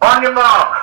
On your mark,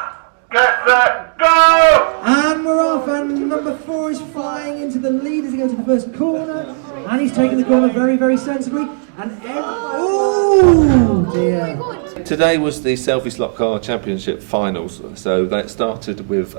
get set, go! And we're off, and number 4 is flying into the lead as he goes to the first corner, and he's taking the corner very, very sensibly, and oh dear. Today was the Selfie Slot Car Championship finals, so that started with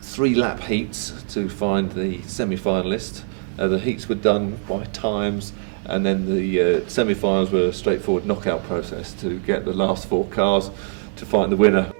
3 lap heats to find the semi-finalist. The heats were done by times, and then the semi-finals were a straightforward knockout process to get the last 4 cars to find the winner.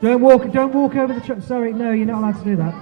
Don't walk over the track. Sorry, no, you're not allowed to do that.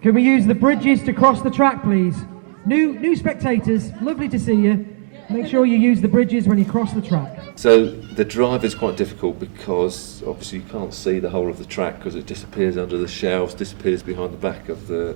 Can we use the bridges to cross the track, please? New spectators, lovely to see you. Make sure you use the bridges when you cross the track. So the drive is quite difficult because obviously you can't see the whole of the track because it disappears under the shelves, disappears behind the back of the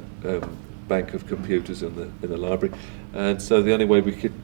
bank of computers in the library, and so the only way we could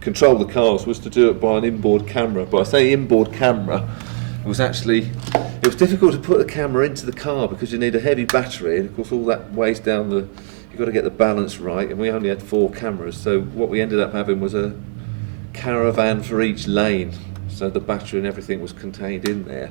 control the cars was to do it by an inboard camera. But I say inboard camera, it was difficult to put the camera into the car because you need a heavy battery, and of course all that weighs down the. You've got to get the balance right, and we only had 4 cameras, so what we ended up having was a caravan for each lane, so the battery and everything was contained in there,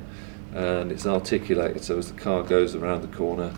and it's articulated, so as the car goes around the corner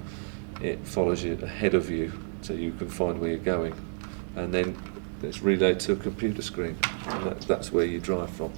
it follows you ahead of you so you can find where you're going, and then it's relayed to a computer screen, and that's where you drive from.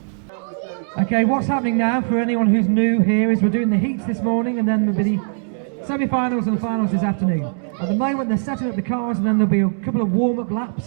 Okay, what's happening now for anyone who's new here is we're doing the heats this morning, and then there'll be the semi-finals and the finals this afternoon. At the moment they're setting up the cars, and then there'll be a couple of warm-up laps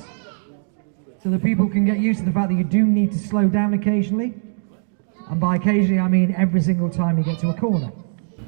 so that people can get used to the fact that you do need to slow down occasionally, and by occasionally I mean every single time you get to a corner.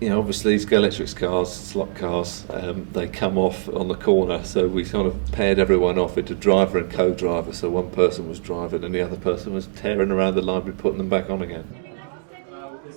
You know, obviously Scalextric's cars, slot cars, they come off on the corner, so we sort of paired everyone off into driver and co-driver, so one person was driving and the other person was tearing around the library putting them back on again.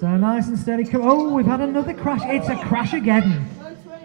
So nice and steady. Oh, we've had another crash. It's a crash again.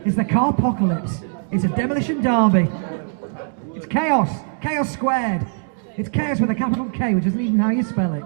It's the car apocalypse. It's a demolition derby. It's chaos. Chaos squared. It's chaos with a capital K, which isn't even how you spell it.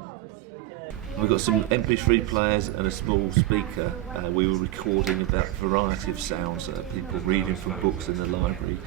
We've got some MP3 players and a small speaker. We were recording that variety of sounds, people reading from books in the library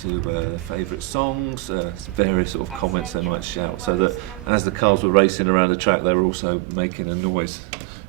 to their favourite songs, various sort of comments they might shout, so that as the cars were racing around the track they were also making a noise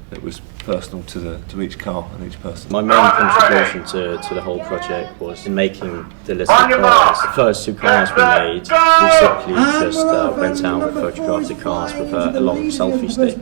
that was personal to each car and each person. My main contribution to the whole project was in making the list of cars. The first 2 cars we made, we simply just went out and photographed the cars with a long selfie stick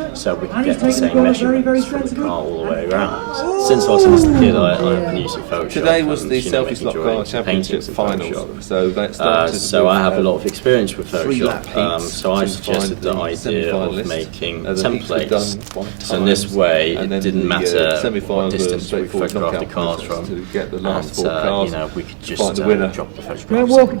so we could get the same measurements for the car all the way around. Since I was a little kid, I've been using Photoshop. Today was the Selfie Slot Car Championship finals, so that started so I have a lot of experience with Photoshop, so I suggested the idea of making templates. So in this way, it didn't matter what distance we photographed the cars from, to get the last 4 and cars you know, we could just find the winner. drop the photographs.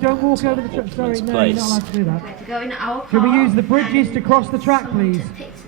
Don't walk over the track. Sorry, no, you're not allowed to do that. Can we use the bridges to cross the track, please?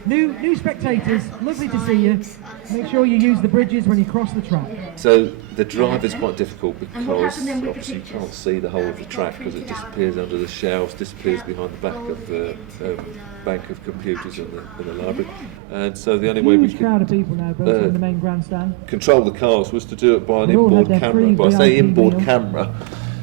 New spectators, lovely to see you. Make sure you use the bridges when you cross the track. So the drive is quite difficult because obviously you can't see the whole of the track because it disappears under the shelves, disappears behind the back of the bank of computers in the library, and so the only way we could crowd of people now both in the main grandstand. Control the cars was to do it by an inboard camera. But I say inboard camera,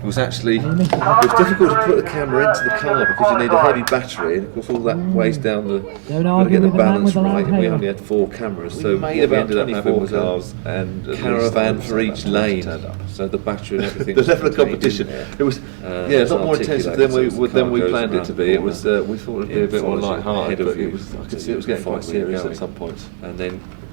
it was difficult to put the camera into the car because you need a heavy battery, and of course all that weighs down the. You've got to get the balance right, and we only had 4 cameras, so we ended up having cars and a caravan for each lane, so the battery and everything. The level of competition, it was a lot more intensive than we planned it to be. It was we thought it'd be a bit more light-hearted, but it was. I could see it was getting quite serious at some points, and then.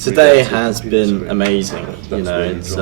Today has been amazing. You know, it's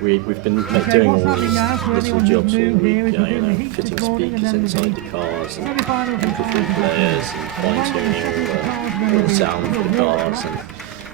we've been doing all these little jobs all week. You know, fitting speakers inside the cars and MP3 players and fine-tuning all the sound for the cars and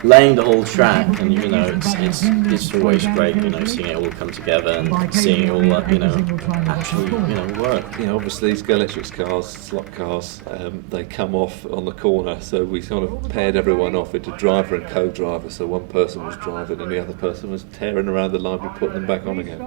laying the whole track. And you know, it's always great. You know, seeing it all come together and seeing it all actually work. You know, obviously Scalextric's cars, slot cars, they come off on the corner, so we sort of paired everyone off into driver and co-driver, so one person was driving and the other person was tearing around the library putting them back on again.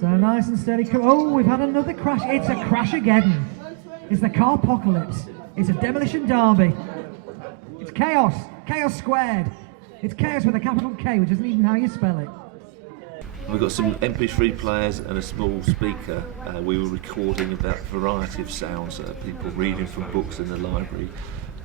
So nice and steady. Oh, we've had another crash. It's a crash again. It's the car apocalypse. It's a demolition derby. It's chaos. Chaos squared. It's chaos with a capital K, which isn't even how you spell it. We've got some MP3 players and a small speaker. We were recording that variety of sounds, people reading from books in the library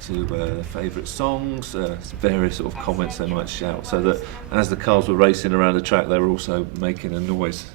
to their favourite songs, various sort of comments they might shout, so that as the cars were racing around the track they were also making a noise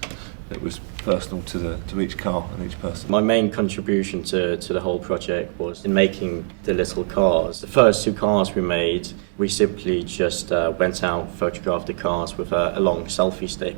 that was personal to each car and each person. My main contribution to the whole project was in making the little cars. The first 2 cars we made, we simply just went out, photographed the cars with a long selfie stick,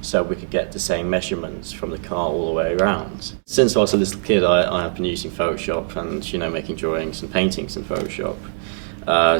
so we could get the same measurements from the car all the way around. Since I was a little kid, I have been using Photoshop and, you know, making drawings and paintings in Photoshop.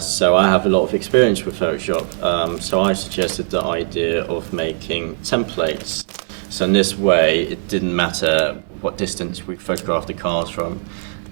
So I have a lot of experience with Photoshop. So I suggested the idea of making templates. So in this way, it didn't matter what distance we photographed the cars from,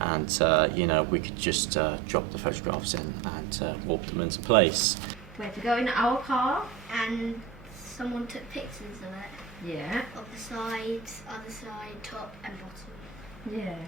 and you know, we could just drop the photographs in and warp them into place. We had to go in our car, and someone took pictures of it. Yeah. Of the sides, other side, top and bottom. Yeah.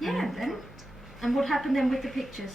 Yeah, then. And what happened then with the pictures?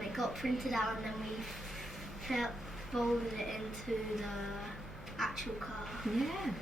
It got printed out and then we folded it into the actual car. Yeah.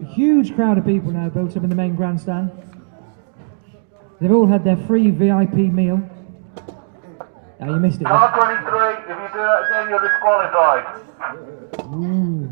A huge crowd of people now built up in the main grandstand. They've all had their free VIP meal. Oh, you missed it. Car 23, if you do that again, you're disqualified. Ooh.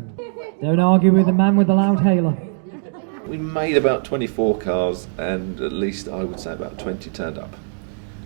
Don't argue with the man with the loud hailer. We made about 24 cars and at least I would say about 20 turned up.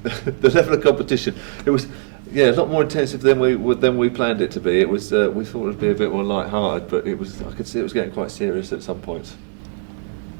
The level of competition, it was a lot more intensive than we planned it to be. It was we thought it would be a bit more light-hearted, but I could see it was getting quite serious at some points.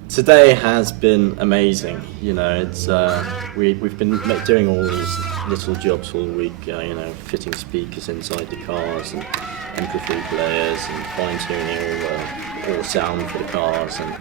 Today has been amazing. You know, it's we've been doing all these little jobs all week. You know, fitting speakers inside the cars and MP3 players and fine-tuning all the sound for the cars and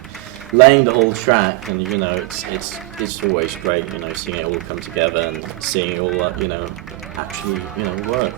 laying the whole track. And you know, it's always great. You know, seeing it all come together and seeing it all you know actually work.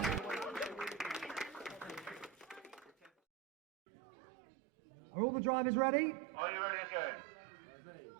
Are all the drivers ready? Are you ready again?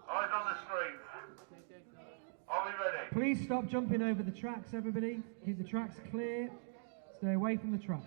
Eyes on the screen. Are we ready? Please stop jumping over the tracks, everybody. Keep the tracks clear. Stay away from the tracks.